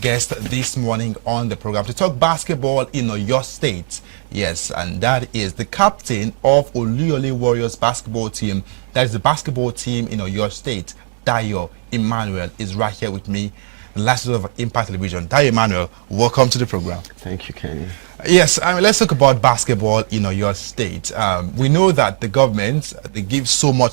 guest this morning on the program to talk basketball in Oyo State. Yes, and that is the captain of Oluyole Warriors basketball team. That is the basketball team in Oyo State. Dayo Emmanuel is right here with me. The last of Impact Television. Dayo Emmanuel, welcome to the program. Thank you, Kenny. Yes, let's talk about basketball in Oyo State. We know that the government, they give so much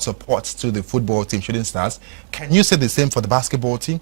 support to the football team, Shooting Stars. Can you say the same for the basketball team?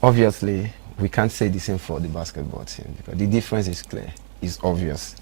Obviously, we can't say the same for the basketball team because the difference is clear. It's obvious.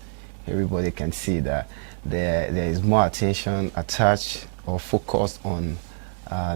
Everybody can see that there is more attention attached or focused on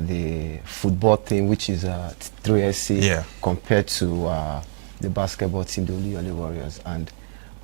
the football team, which is 3SC, compared to the basketball team, the Oluyole Warriors. And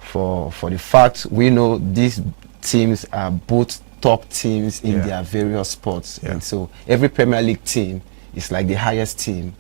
for the fact we know these teams are both top teams in their various sports, and so every Premier League team is like the highest team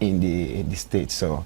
in the state. So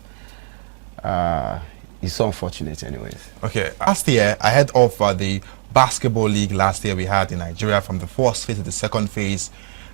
it's so unfortunate anyways. Okay, last year ahead of the basketball league last year we had in Nigeria, from the first phase to the second phase,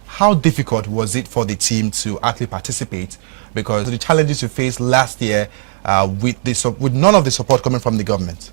how difficult was it for the team to actually participate? Because the challenges you faced last year with none of the support coming from the government.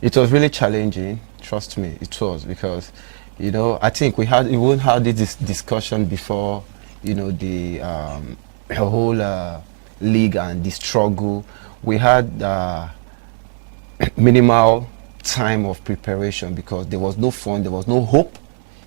It was really challenging, trust me, it was, because, you know, I think we wouldn't have this discussion before, you know, the whole league and the struggle. We had minimal time of preparation because there was no fund, there was no hope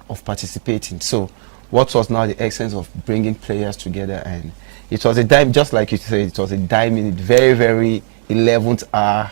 of participating. So what was now the essence of bringing players together? And it was a dime, just like you said, it was a dime-minute, very, very 11th hour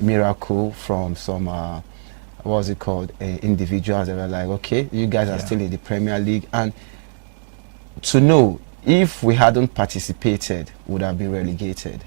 miracle from some, what was it called, individuals. They were like, okay, you guys are still in the Premier League. And to know, if we hadn't participated, we would have been relegated.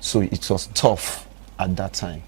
So it was tough at that time.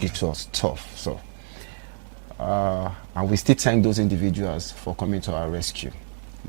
It was tough. So, and we still thank those individuals for coming to our rescue.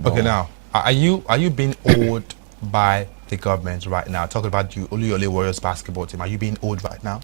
Okay, now, are you being owed by the government right now? Talking about the Oluyole Warriors basketball team, are you being owed right now?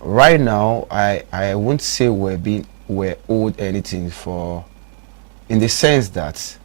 Right now, I won't say we're owed anything for, in the sense that,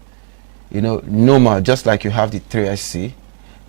you know, normal, just like you have the 3SC,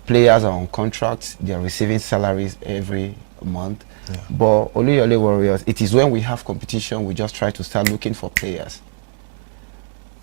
players are on contracts, they are receiving salaries every month. But Oluyole Warriors, it is when we have competition, we just try to start looking for players.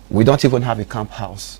We don't even have a camp house.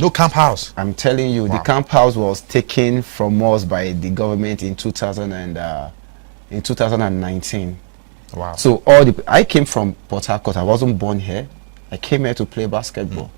No camp house? I'm telling you, the camp house was taken from us by the government in 2019. Wow. So I came from Port Harcourt. I wasn't born here. I came here to play basketball.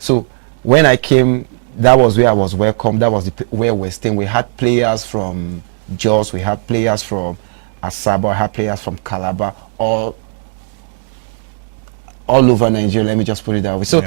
So when I came, that was where I was welcome. That was where we're staying. We had players from Jos, we had players from Asaba, we had players from Calabar, all over Nigeria. Let me just put it that way. So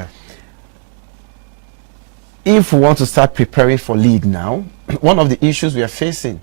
if we want to start preparing for league now, one of the issues we are facing,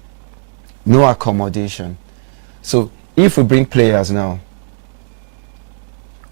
no accommodation. So if we bring players now,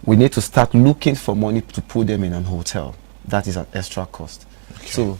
we need to start looking for money to put them in an hotel. That is an extra cost. So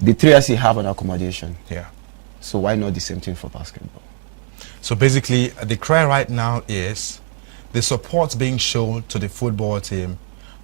the 3SC have an accommodation. So why not the same thing for basketball? So basically, the cry right now is the support being shown to the football team,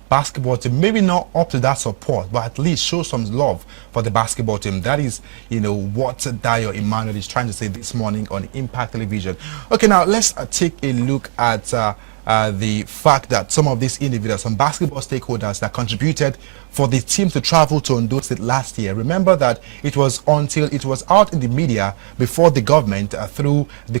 basketball team, maybe not up to that support, but at least show some love for the basketball team. That is, you know, what Dayo Emmanuel is trying to say this morning on Impact Television. Okay, now let's take a look at the fact that some of these individuals, some basketball stakeholders that contributed for the team to travel to Ondo State last year. Remember that it was until it was out in the media before the government, through the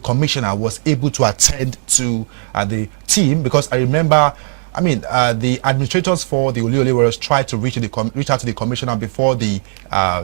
commissioner, was able to attend to the team. Because I remember, I mean, the administrators for the Oluyole Warriors tried to reach out to the commissioner before the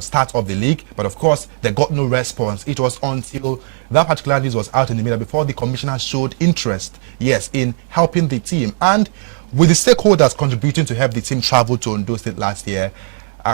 start of the league, but of course they got no response. It was until that particular news was out in the media before the commissioner showed interest, in helping the team. And with the stakeholders contributing to help the team travel to Ondo State last year,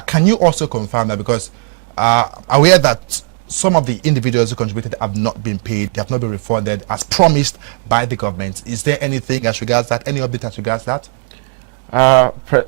can you also confirm that? Because aware that some of the individuals who contributed have not been paid, they have not been refunded as promised by the government. Is there anything as regards that, any update as regards that?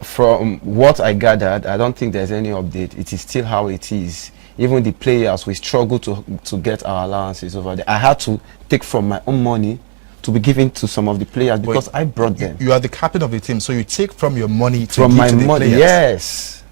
From what I gathered, I don't think there's any update. It is still how it is. Even the players, we struggle to get our allowances over there. I had to take from my own money to be given to some of the players because I brought them. You are the captain of the team, so you take from your money to from give my to the money. players.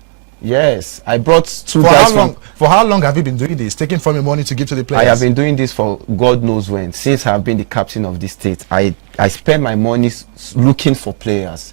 Yes, I brought two For guys how long? For how long have you been doing this? Taking from your money to give to the players? I have been doing this for God knows when. Since I've been the captain of this state, I spend my money looking for players.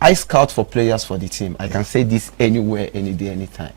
I scout for players for the team. I can say this anywhere, any day, anytime.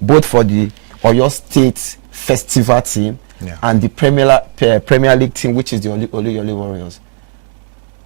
Both for the Oyo State festival team and the Premier League team, which is the Oluyole Warriors.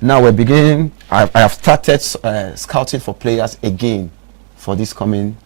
Now we're beginning. I have started scouting for players again for this coming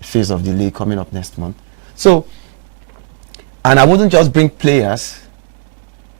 phase of the league coming up next month. So, and I wouldn't just bring players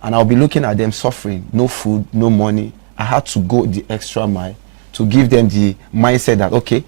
and I'll be looking at them suffering, no food, no money. I had to go the extra mile to give them the mindset that, okay,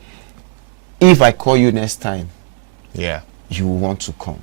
if I call you next time, you want to come.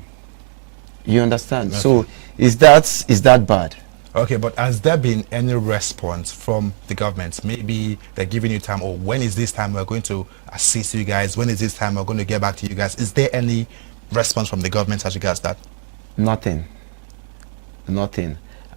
You understand? Okay. So is that bad? Okay, but has there been any response from the government? Maybe they're giving you time, or when is this time we're going to assist you guys? When is this time we're going to get back to you guys? Is there any response from the government as regards that? Nothing.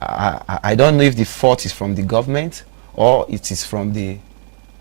I don't know if the fault is from the government or it is from the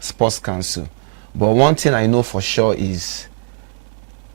sports council. But one thing I know for sure is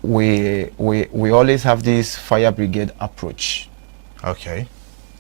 we always have this fire brigade approach. Okay.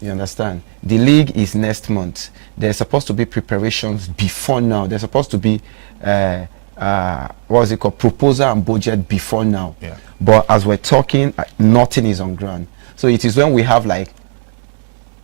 You understand? The league is next month. There's supposed to be preparations before now. There's supposed to be what is it called? Proposal and budget before now. Yeah. But as we're talking, nothing is on ground. So it is when we have like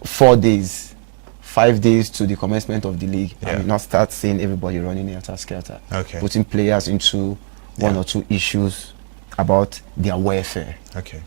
4 days, 5 days to the commencement of the league, and we not start seeing everybody running helter-skelter, putting players into one or two issues about their welfare. Okay.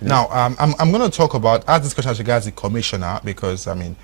Now, I'm going to talk about our discussion as regards the commissioner, because, I mean,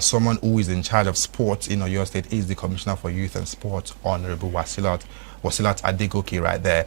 someone who is in charge of sports in Oyo State is the Commissioner for Youth and Sport, Honorable Wasilat Adegoke, right there.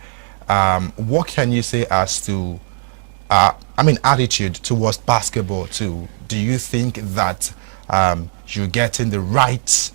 What can you say as to, attitude towards basketball too? Do you think that you're getting the right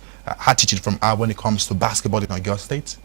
attitude from her when it comes to basketball in Oyo State?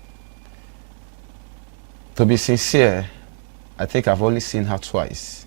To be sincere, I think I've only seen her twice.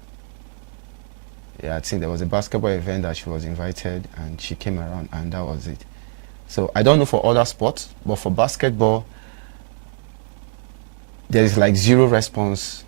Yeah, I think there was a basketball event that she was invited and she came around and that was it. So I don't know for other sports, but for basketball, there is like zero response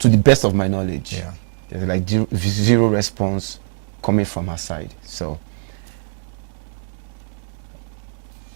to the best of my knowledge. Yeah. There's like zero response coming from her side. So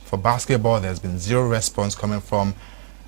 for basketball, there's been zero response coming from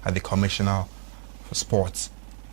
the Commissioner for Sports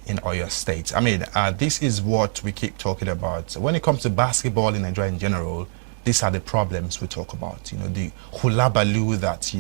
in Oyo State. I mean, this is what we keep talking about. When it comes to basketball in Nigeria in general, these are the problems we talk about. You know, the hulabaloo that,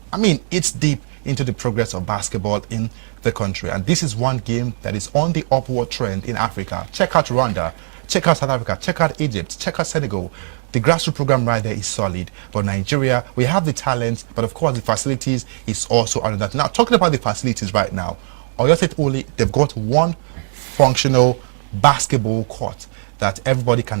it's deep into the progress of basketball in the country. And this is one game that is on the upward trend in Africa. Check out Rwanda, check out South Africa, check out Egypt, check out Senegal. The grassroots program right there is solid. But Nigeria, we have the talent, but of course the facilities is also under that. Now, talking about the facilities right now, Oyo State only, they've got one functional basketball court that everybody can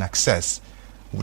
access.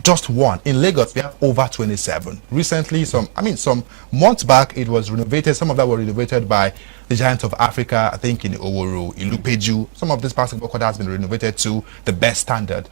Just one. In Lagos, we have over 27. Recently, some months back, it was renovated. Some of that were renovated by the Giants of Africa, I think in Oworu, Ilupeju. Some of this basketball court has been renovated to the best standard.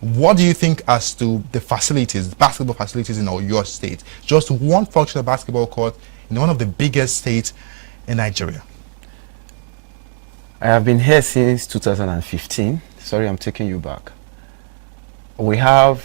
What do you think as to the facilities, basketball facilities in Oyo State? Just one functional basketball court in one of the biggest states in Nigeria. I have been here since 2015. Sorry, I'm taking you back. We have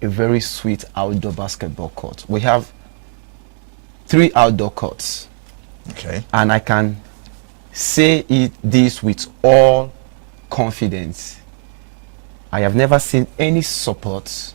a very sweet outdoor basketball court. We have 3 outdoor courts. Okay. And I can say this with all confidence. I have never seen any support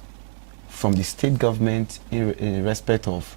from the state government in respect of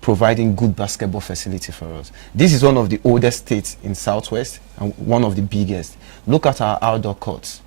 providing good basketball facility for us. This is one of the oldest states in Southwest and one of the biggest. Look at our outdoor courts.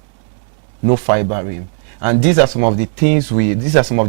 No fiber rim. And these are some of the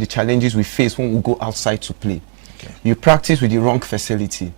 challenges we face when we go outside to play. Okay. You practice with the wrong facility.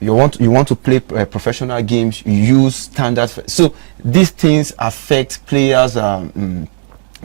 You want to play professional games, you use standard. So these things affect players'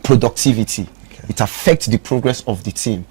productivity. Okay. It affects the progress of the team.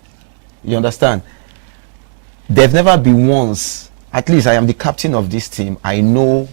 You understand? There've never been once, at least I am the captain of this team, I know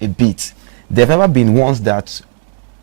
a bit. There've never been once that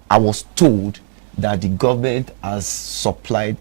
I was told that the government has supplied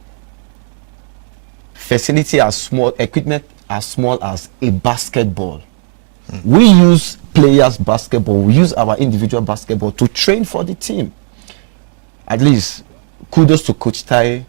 facility as small, equipment as small as a basketball We use players' basketball, we use our individual basketball to train for the team. At least, kudos to Coach Tai.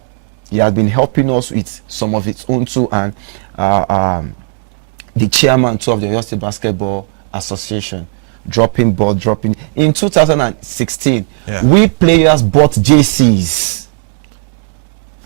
He has been helping us with some of its own too, and the chairman too of the Oyo State Basketball Association, dropping. In 2016, we players bought JCs.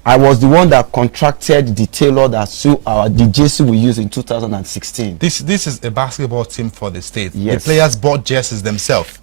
I was the one that contracted the tailor that sew the JC we used in 2016. This is a basketball team for the state. Yes. The players bought jerseys themselves.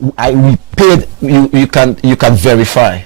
We paid. You can verify.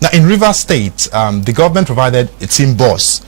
Now in Rivers State, the government provided a team bus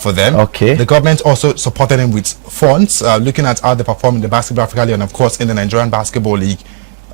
for them. Okay. The government also supported them with funds, looking at how they perform in the Basketball Africa League and of course in the Nigerian Basketball League.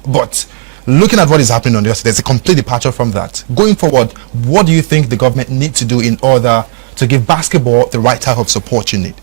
But looking at what is happening on the other side, there's a complete departure from that. Going forward, what do you think the government needs to do in order to give basketball the right type of support you need?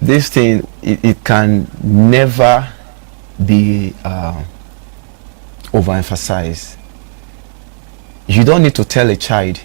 This thing, it can never be overemphasized. You don't need to tell a child,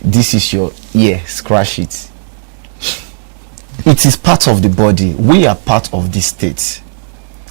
this is your ear, scratch it. It is part of the body. We are part of this state.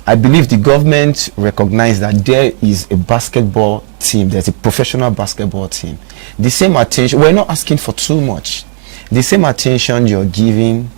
I believe the government recognized that there is a basketball team, there's a professional basketball team. The same attention, we're not asking for too much. The same attention you're giving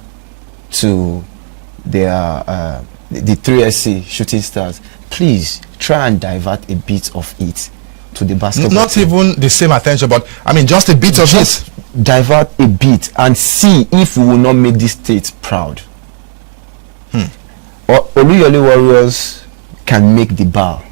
to the 3SC Shooting Stars, please try and divert a bit of it to the basketball Not team. even the same attention, but I mean just a bit of Just divert a bit and see if we will not make this state proud. Oluyole Warriors can make the bar.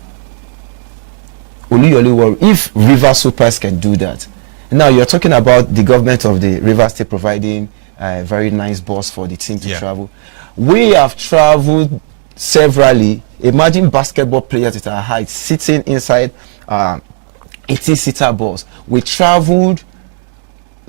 Oluyole Warriors, if River Supers can do that. Now you're talking about the government of the River State providing a very nice bus for the team to travel. We have traveled severally. Imagine basketball players at our height sitting inside 18-seater bus. We traveled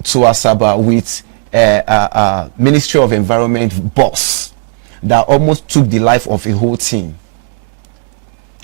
to Asaba with Ministry of Environment bus that almost took the life of a whole team.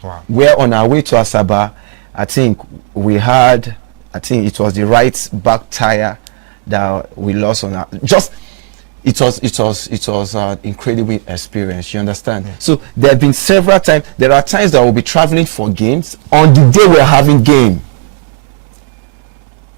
Wow. We're on our way to Asaba. I think we had, it was the right back tire that we lost on our, it was an incredible experience, you understand? So there have been several times, there are times that we'll be traveling for games on the day we're having game.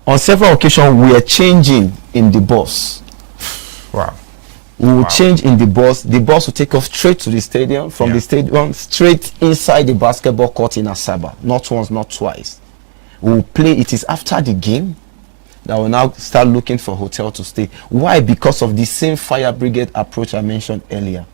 On several occasions we are changing in the bus. Wow. We will change in the bus will take us straight to the stadium, from the stadium straight inside the basketball court in Asaba, not once, not twice. We will play, it is after the game that will now start looking for hotel to stay. Why? Because of the same fire brigade approach I mentioned earlier.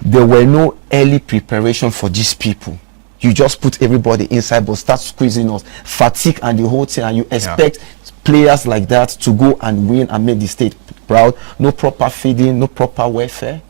There were no early preparation for these people. You just put everybody inside but start squeezing us, fatigue and the whole thing, and you expect players like that to go and win and make the state proud. No proper feeding, no proper welfare.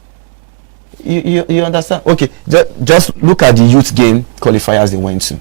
You understand? Okay, just look at the youth game qualifiers they went to.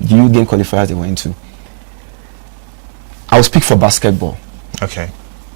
The youth game qualifiers they went to. I'll speak for basketball. Okay.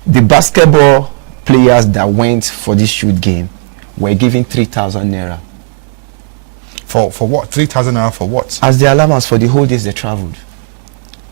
The basketball players that went for this youth game were given 3,000 naira. For what? 3,000 naira for what? As the allowance for the whole days they traveled.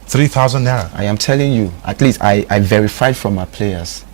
3,000 naira. I am telling you, at least I verified from my players.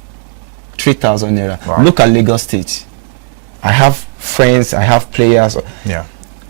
3,000 naira. Wow. Look at Lagos State. I have friends, I have players. Yeah.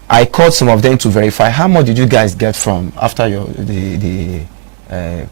I called some of them to verify how much did you guys get from after the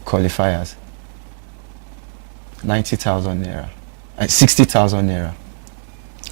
qualifiers. 90,000 naira and 60,000 naira.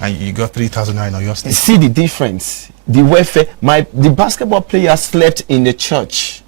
And you got 3,000 naira in your state. See the difference. The welfare. The basketball players slept in the church.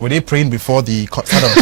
Were they praying before the start of the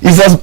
competition?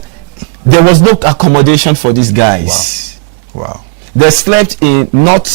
There was no accommodation for these guys. Wow. They slept in not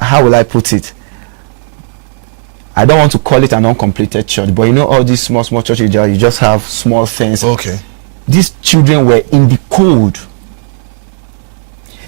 how will I put it? I don't want to call it an uncompleted church, but you know all these small churches, you just have small things. Okay. These children were in the cold.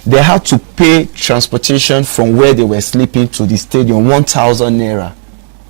They had to pay transportation from where they were sleeping to the stadium, 1,000 naira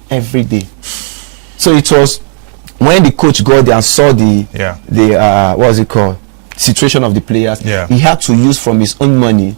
every day. So it was when the coach got there and saw the what's it called, situation of the players, he had to use from his own money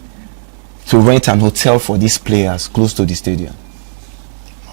to rent an hotel for these players close to the stadium.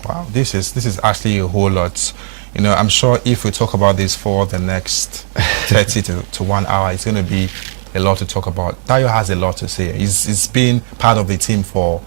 Wow, this is actually a whole lot. You know, I'm sure if we talk about this for the next 30 to 1 hour, it's going to be a lot to talk about. Dayo has a lot to say. He's been part of the team for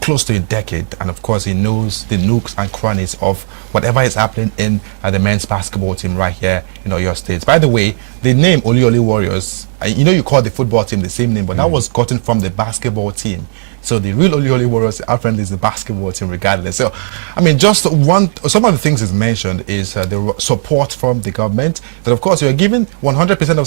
close to a decade, and of course he knows the nooks and crannies of whatever is happening in the men's basketball team right here in Oyo State. By the way, the name Oluyole Warriors, you know, you call the football team the same name, but that was gotten from the basketball team. So the real Oluyole Warriors apparently is the basketball team regardless. So, I mean, just some of the things is mentioned is the support from the government. That of course you're giving 100% of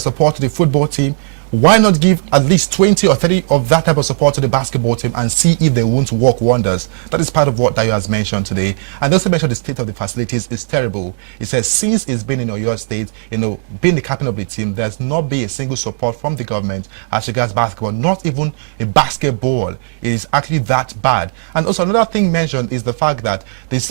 support to the football team. Why not give at least 20 or 30 of that type of support to the basketball team and see if they won't work wonders? That is part of what Dayo has mentioned today. And also mentioned the state of the facilities is terrible. He says since it's been in Oyo State, you know, being the captain of the team, there's not been a single support from the government as regards basketball, not even a basketball. It is actually that bad. And also another thing mentioned is the fact that these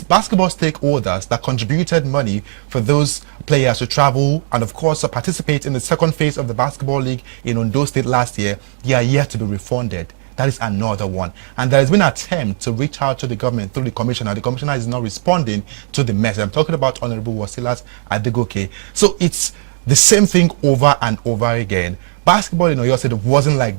basketball stakeholders that contributed money for those players to travel and of course participate in the second phase of the basketball league in Oyo State last year, they are yet to be refunded. That is another one. And there has been an attempt to reach out to the government through the commissioner. The commissioner is not responding to the message. I'm talking about Honorable Wasilat Adegoke. So it's the same thing over and over again. Basketball in Oyo State wasn't like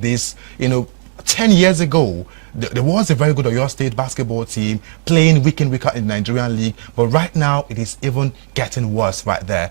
this, you know, 10 years ago. There was a very good Oyo State basketball team playing week in, week out in the Nigerian league, but right now it is even getting worse right there.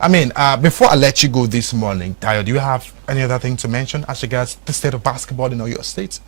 I mean, before I let you go this morning, Dayo, do you have any other thing to mention as regards the state of basketball in Oyo State?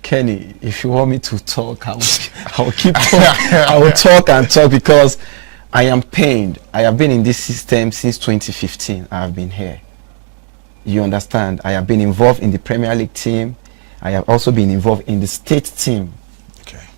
Kenny, if you want me to talk, I will keep talking. I will talk and talk because I am pained. I have been in this system since 2015. I have been here. You understand? I have been involved in the Premier League team. I have also been involved in the state team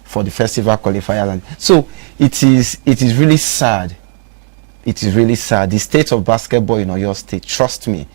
for the festival qualifiers. So it is really sad. It is really sad. The state of basketball in Oyo State, trust me,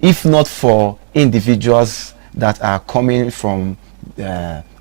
if not for individuals that are coming from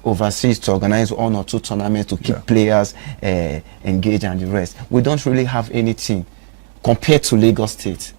overseas to organize 1 or 2 tournaments to keep players engaged and the rest, we don't really have anything compared to Lagos State.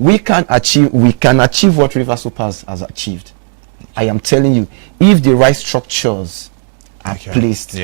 We can achieve what River Supers has achieved. I am telling you, if the right structures are placed,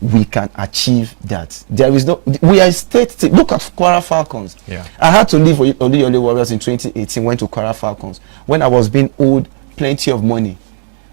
we can achieve that. There is no, we are a state team. Look at Kwara Falcons. I had to leave Oluyole Warriors in 2018, went to Kwara Falcons when I was being owed plenty of money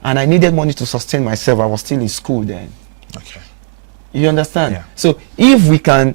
and I needed money to sustain myself. I was still in school then. You understand? So if we can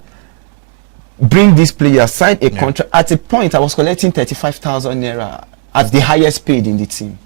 bring these players, sign a contract, at a point I was collecting 35,000 naira as the highest paid in the team.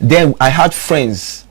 Then I had friends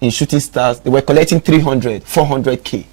in Shooting Stars, they were collecting 300, 400k.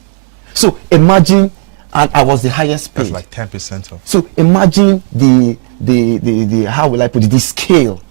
So imagine, and I was the highest paid. That's like 10% of. So imagine the how will I put it, the scale.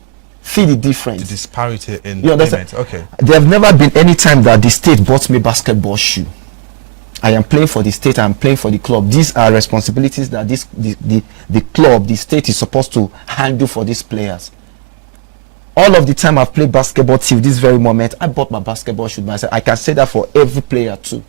See the difference. The disparity in payment. Okay. There have never been any time that the state bought me basketball shoe. I am playing for the state, I am playing for the club. These are responsibilities that the club, the state is supposed to handle for these players. All of the time I've played basketball till this very moment, I bought my basketball shoe myself. I can say that for every player too.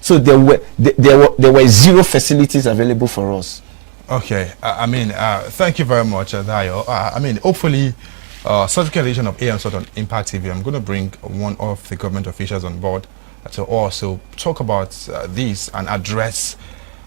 So there were zero facilities available for us. Okay, I mean, thank you very much, Dayo. I mean, hopefully, subsequent edition of AM Sport on Impact TV, I'm going to bring one of the government officials on board to also talk about this and address,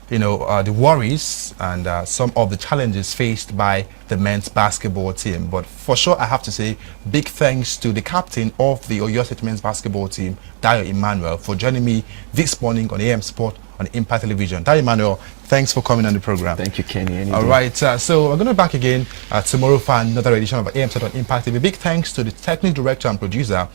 you know, the worries and some of the challenges faced by the men's basketball team. But for sure, I have to say big thanks to the captain of the Oyo State men's basketball team, Dayo Emmanuel, for joining me this morning on AM Sport on Impact Television. Dayo Emmanuel, thanks for coming on the program. Thank you, Kenny. All right, so we're going to be back again tomorrow for another edition of AM Sport on Impact TV. Big thanks to the technical director and producer,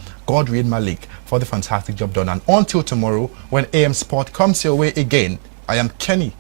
Godwin Malik, for the fantastic job done. And until tomorrow, when AM Sport comes your way again, I am Kenny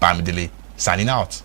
Bamidele, signing out.